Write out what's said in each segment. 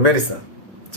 Pemirsa,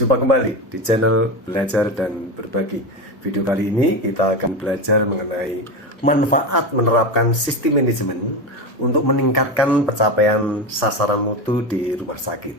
jumpa kembali di channel Belajar dan Berbagi. Video kali ini kita akan belajar mengenai manfaat menerapkan sistem manajemen untuk meningkatkan pencapaian sasaran mutu di rumah sakit.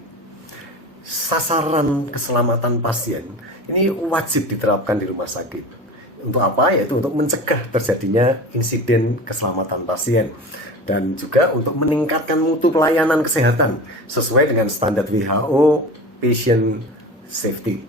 Sasaran keselamatan pasien ini wajib diterapkan di rumah sakit. Untuk apa? Yaitu untuk mencegah terjadinya insiden keselamatan pasien dan juga untuk meningkatkan mutu pelayanan kesehatan sesuai dengan standar WHO patient safety.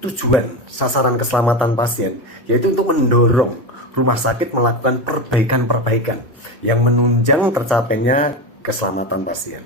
Tujuan sasaran keselamatan pasien yaitu untuk mendorong rumah sakit melakukan perbaikan-perbaikan yang menunjang tercapainya keselamatan pasien.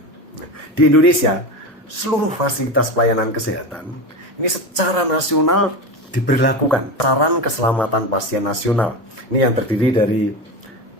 Di Indonesia, seluruh fasilitas pelayanan kesehatan ini secara nasional diberlakukan sasaran keselamatan pasien nasional. Ini yang terdiri dari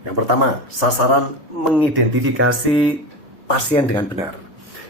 yang pertama, sasaran mengidentifikasi pasien dengan benar.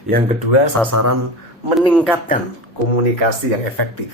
Yang kedua, sasaran meningkatkan komunikasi yang efektif.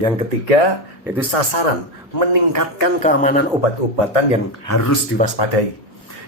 Yang ketiga, yaitu sasaran meningkatkan keamanan obat-obatan yang harus diwaspadai.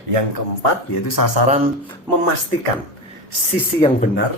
Yang keempat, yaitu sasaran memastikan sisi yang benar,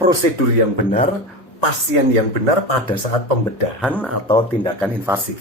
prosedur yang benar, pasien yang benar pada saat pembedahan atau tindakan invasif.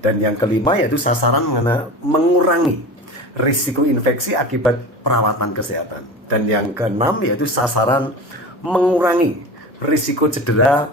Dan yang kelima, yaitu sasaran mengurangi risiko infeksi akibat perawatan kesehatan. Dan yang keenam, yaitu sasaran mengurangi risiko cedera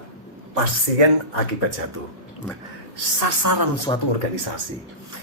pasien akibat jatuh. Nah, sasaran suatu organisasi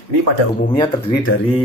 ini pada umumnya terdiri dari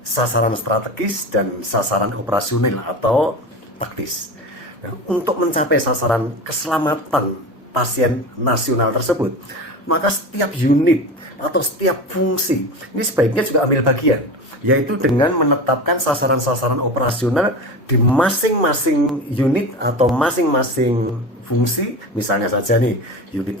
sasaran strategis dan sasaran operasional atau taktis. Nah, untuk mencapai sasaran keselamatan pasien nasional tersebut, maka setiap unit atau setiap fungsi ini sebaiknya juga ambil bagian, yaitu dengan menetapkan sasaran-sasaran operasional di masing-masing unit atau masing-masing fungsi. Misalnya saja nih, unit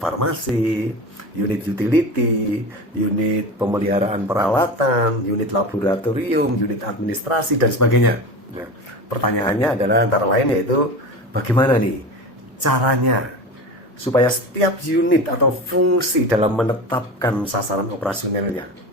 farmasi, unit utility, unit pemeliharaan peralatan, unit laboratorium, unit administrasi, dan sebagainya. Nah, pertanyaannya adalah antara lain yaitu bagaimana nih caranya supaya setiap unit atau fungsi dalam menetapkan sasaran operasionalnya.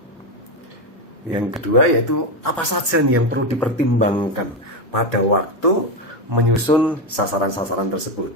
Yang kedua yaitu apa saja yang perlu dipertimbangkan pada waktu menyusun sasaran-sasaran tersebut.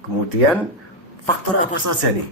Kemudian faktor apa saja nih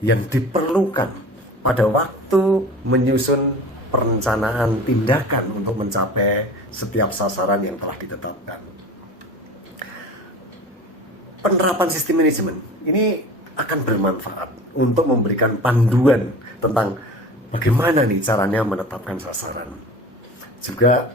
yang diperlukan pada waktu menyusun perencanaan tindakan untuk mencapai setiap sasaran yang telah ditetapkan. Penerapan sistem manajemen ini akan bermanfaat untuk memberikan panduan tentang bagaimana nih caranya menetapkan sasaran. Juga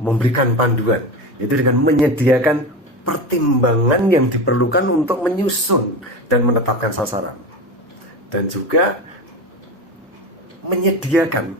memberikan panduan, yaitu dengan menyediakan pertimbangan yang diperlukan untuk menyusun dan menetapkan sasaran. Dan juga menyediakan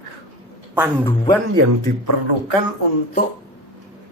panduan yang diperlukan untuk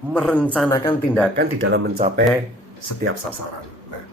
merencanakan tindakan di dalam mencapai setiap sasaran. Nah,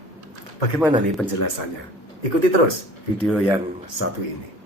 bagaimana nih penjelasannya? Ikuti terus video yang satu ini.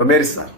Pemirsa,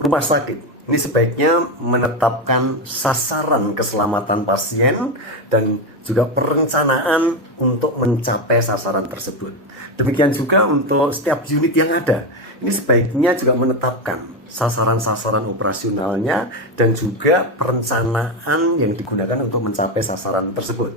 rumah sakit ini sebaiknya menetapkan sasaran keselamatan pasien dan juga perencanaan untuk mencapai sasaran tersebut. Demikian juga untuk setiap unit yang ada. Ini sebaiknya juga menetapkan sasaran-sasaran operasionalnya dan juga perencanaan yang digunakan untuk mencapai sasaran tersebut.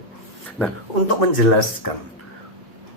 Nah, untuk menjelaskan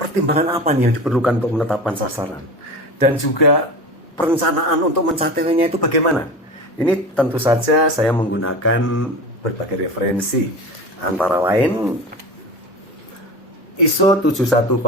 pertimbangan apa nih yang diperlukan untuk menetapkan sasaran dan juga perencanaan untuk mencapainya itu bagaimana? Ini tentu saja saya menggunakan berbagai referensi, antara lain ISO 7101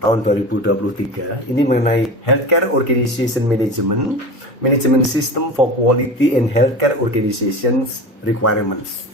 tahun 2023 ini mengenai Healthcare Organization Management, Management System for Quality and Healthcare Organizations Requirements.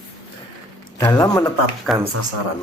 Dalam menetapkan sasaran,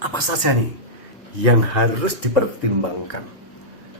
apa saja nih yang harus dipertimbangkan?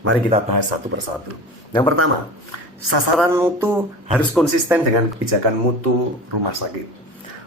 Mari kita bahas satu persatu. Yang pertama, sasaran mutu harus konsisten dengan kebijakan mutu rumah sakit.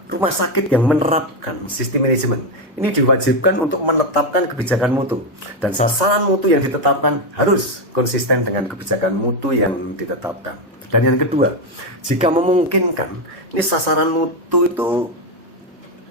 Rumah sakit yang menerapkan sistem manajemen ini diwajibkan untuk menetapkan kebijakan mutu, dan sasaran mutu yang ditetapkan harus konsisten dengan kebijakan mutu yang ditetapkan. Dan yang kedua, jika memungkinkan, ini sasaran mutu itu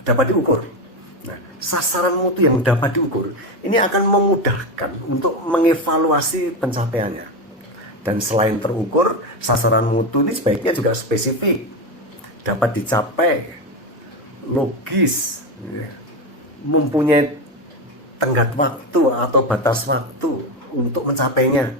dapat diukur. Nah, sasaran mutu yang dapat diukur ini akan memudahkan untuk mengevaluasi pencapaiannya. Dan selain terukur, sasaran mutu ini sebaiknya juga spesifik, dapat dicapai, logis, mempunyai tenggat waktu atau batas waktu untuk mencapainya,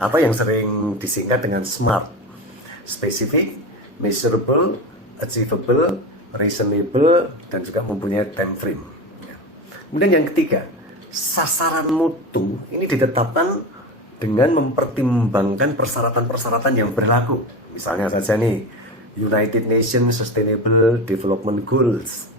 atau yang sering disingkat dengan SMART: specific, measurable, achievable, reasonable, dan juga mempunyai time frame. Kemudian yang ketiga, sasaran mutu ini ditetapkan dengan mempertimbangkan persyaratan-persyaratan yang berlaku. Misalnya saja nih, United Nations Sustainable Development Goals.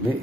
Ini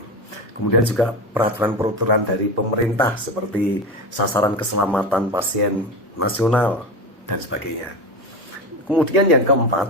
kemudian juga peraturan-peraturan dari pemerintah seperti sasaran keselamatan pasien nasional dan sebagainya. Kemudian yang keempat,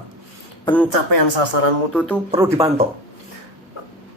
pencapaian sasaran mutu itu perlu dipantau.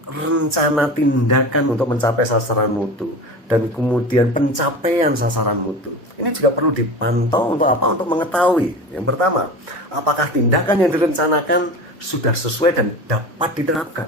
Rencana tindakan untuk mencapai sasaran mutu dan kemudian pencapaian sasaran mutu ini juga perlu dipantau untuk apa? Untuk mengetahui, yang pertama, apakah tindakan yang direncanakan sudah sesuai dan dapat diterapkan.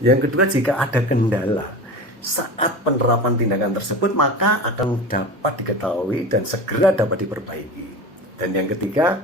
Yang kedua, jika ada kendala saat penerapan tindakan tersebut, maka akan dapat diketahui dan segera dapat diperbaiki. Dan yang ketiga,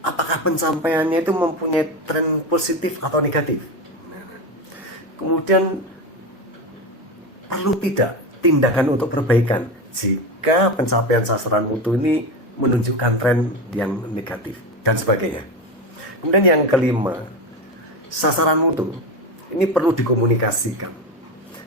apakah pencapaiannya itu mempunyai tren positif atau negatif. Kemudian, perlu tidak tindakan untuk perbaikan jika pencapaian sasaran mutu ini menunjukkan tren yang negatif dan sebagainya. Kemudian yang kelima, sasaran mutu ini perlu dikomunikasikan.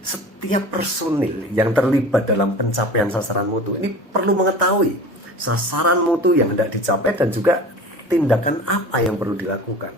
Setiap personil yang terlibat dalam pencapaian sasaran mutu ini perlu mengetahui sasaran mutu yang hendak dicapai dan juga tindakan apa yang perlu dilakukan.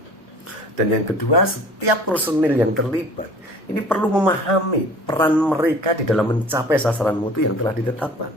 Dan yang kedua, setiap personil yang terlibat ini perlu memahami peran mereka di dalam mencapai sasaran mutu yang telah ditetapkan.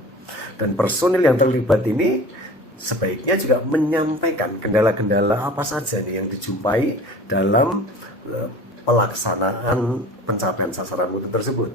Dan personil yang terlibat ini sebaiknya juga menyampaikan kendala-kendala apa saja nih yang dijumpai dalam pelaksanaan pencapaian sasaran mutu tersebut.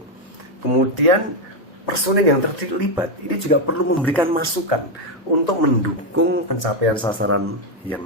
Kemudian personil yang terlibat ini juga perlu memberikan masukan untuk mendukung pencapaian sasaran yang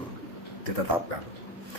ditetapkan.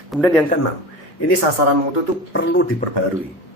Kemudian yang keenam, ini sasaran mutu itu perlu diperbarui.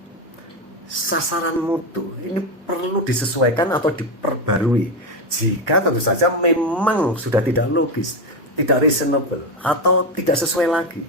Sasaran mutu ini perlu disesuaikan atau diperbarui jika tentu saja memang sudah tidak logis, tidak reasonable, atau tidak sesuai lagi.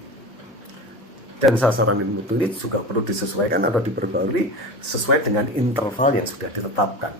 Dan sasaran mutu ini juga perlu disesuaikan atau diperbarui sesuai dengan interval yang sudah ditetapkan.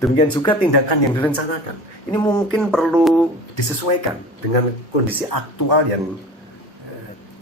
Demikian juga tindakan yang direncanakan. Ini mungkin perlu disesuaikan dengan kondisi aktual yang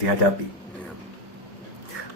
dihadapi.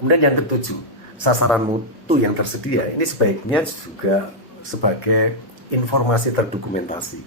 Kemudian yang ketujuh, sasaran mutu yang tersedia ini sebaiknya juga sebagai informasi terdokumentasi.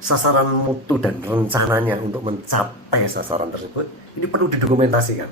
Sasaran mutu dan rencananya untuk mencapai sasaran tersebut ini perlu didokumentasikan.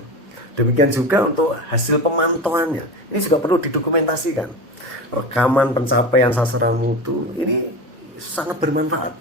Demikian juga untuk hasil pemantauannya ini juga perlu didokumentasikan. Rekaman pencapaian sasaran mutu ini sangat bermanfaat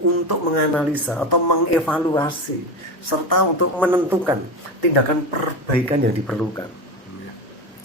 untuk menganalisa atau mengevaluasi serta untuk menentukan tindakan perbaikan yang diperlukan.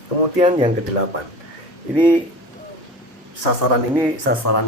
Kemudian yang kedelapan, ini sasaran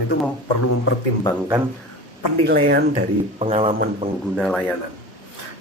itu perlu mempertimbangkan penilaian dari pengalaman pengguna layanan.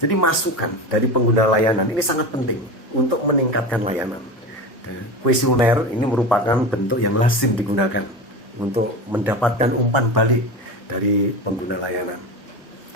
Jadi masukan dari pengguna layanan ini sangat penting untuk meningkatkan layanan. Kuesioner ini merupakan bentuk yang lazim digunakan untuk mendapatkan umpan balik dari pengguna layanan.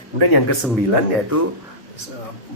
Kemudian yang kesembilan yaitu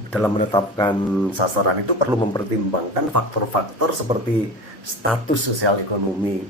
dalam menetapkan sasaran itu perlu mempertimbangkan faktor-faktor seperti status sosial ekonomi,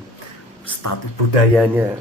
status budayanya,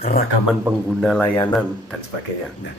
keragaman pengguna layanan, dan sebagainya. Nah,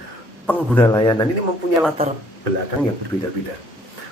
pengguna layanan ini mempunyai latar belakang yang berbeda-beda.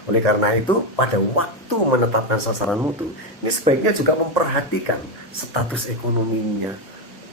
Oleh karena itu, pada waktu menetapkan sasaran mutu, ini sebaiknya juga memperhatikan status ekonominya,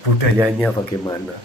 budayanya bagaimana,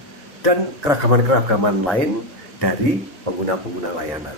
dan keragaman-keragaman lain dari pengguna-pengguna layanan.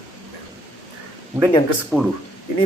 Kemudian yang ke-10, ini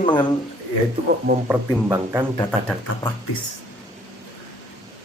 yaitu mempertimbangkan data-data praktis.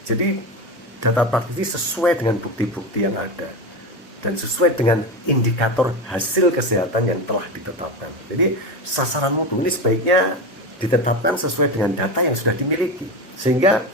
Jadi data praktis sesuai dengan bukti-bukti yang ada dan sesuai dengan indikator hasil kesehatan yang telah ditetapkan. Jadi sasaran mutu ini sebaiknya ditetapkan sesuai dengan data yang sudah dimiliki, sehingga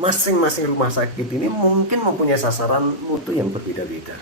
masing-masing rumah sakit ini mungkin mempunyai sasaran mutu yang berbeda-beda.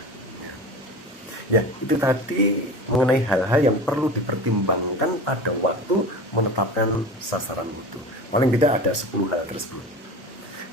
Ya, itu tadi mengenai hal-hal yang perlu dipertimbangkan pada waktu menetapkan sasaran mutu. Paling tidak ada 10 hal tersebut.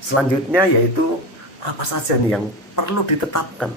Selanjutnya yaitu apa saja nih yang perlu ditetapkan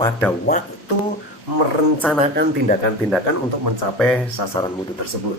pada waktu merencanakan tindakan-tindakan untuk mencapai sasaran mutu tersebut.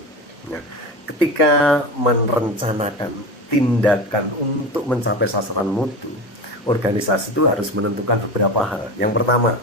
Ya. Ketika merencanakan tindakan untuk mencapai sasaran mutu, organisasi itu harus menentukan beberapa hal. Yang pertama,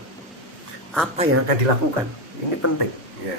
apa yang akan dilakukan? Ini penting. Ya.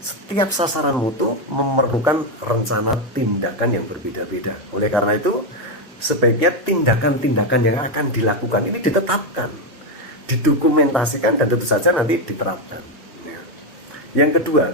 Setiap sasaran mutu memerlukan rencana tindakan yang berbeda-beda. Oleh karena itu, sebaiknya tindakan-tindakan yang akan dilakukan ini ditetapkan, didokumentasikan, dan tentu saja nanti diterapkan. Ya. Yang kedua,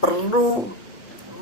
perlu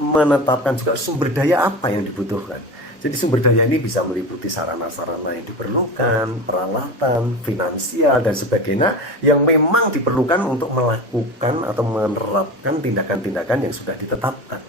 menetapkan juga sumber daya apa yang dibutuhkan. Jadi sumber daya ini bisa meliputi sarana-sarana yang diperlukan, peralatan, finansial, dan sebagainya yang memang diperlukan untuk melakukan atau menerapkan tindakan-tindakan yang sudah ditetapkan.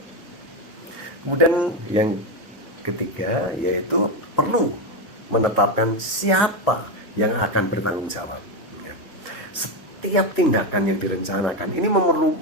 Kemudian yang ketiga yaitu perlu menetapkan siapa yang akan bertanggung jawab. Setiap tindakan yang direncanakan ini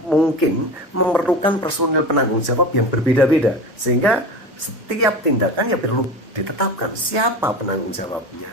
mungkin memerlukan personel penanggung jawab yang berbeda-beda, sehingga setiap tindakan yang perlu ditetapkan siapa penanggung jawabnya.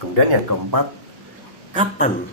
Kemudian yang keempat, kapan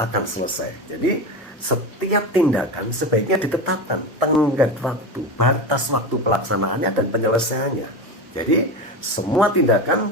akan selesai. Jadi setiap tindakan sebaiknya ditetapkan tenggat waktu, batas waktu pelaksanaannya dan penyelesaiannya. Jadi semua tindakan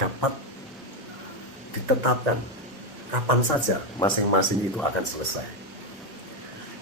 dapat ditetapkan kapan saja masing-masing itu akan selesai.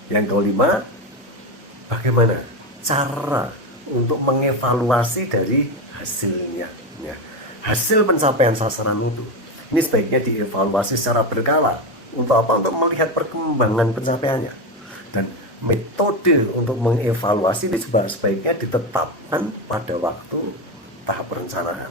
Yang kelima, bagaimana cara untuk mengevaluasi dari hasilnya. Ya. Hasil pencapaian sasaran mutu ini sebaiknya dievaluasi secara berkala. Untuk apa? Untuk melihat perkembangan pencapaiannya. Dan metode untuk mengevaluasi ini juga sebaiknya ditetapkan pada waktu tahap perencanaan.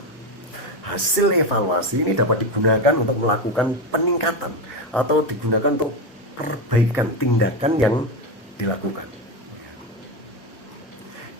Hasil evaluasi ini dapat digunakan untuk melakukan peningkatan atau digunakan untuk perbaikan tindakan yang dilakukan.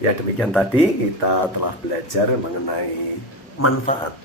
Ya, demikian tadi kita telah belajar mengenai manfaat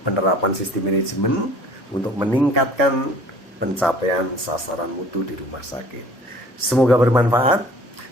penerapan sistem manajemen untuk meningkatkan pencapaian sasaran mutu di rumah sakit. Semoga bermanfaat.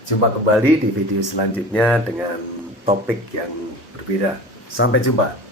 Jumpa kembali di video selanjutnya dengan topik yang berbeda. Sampai jumpa.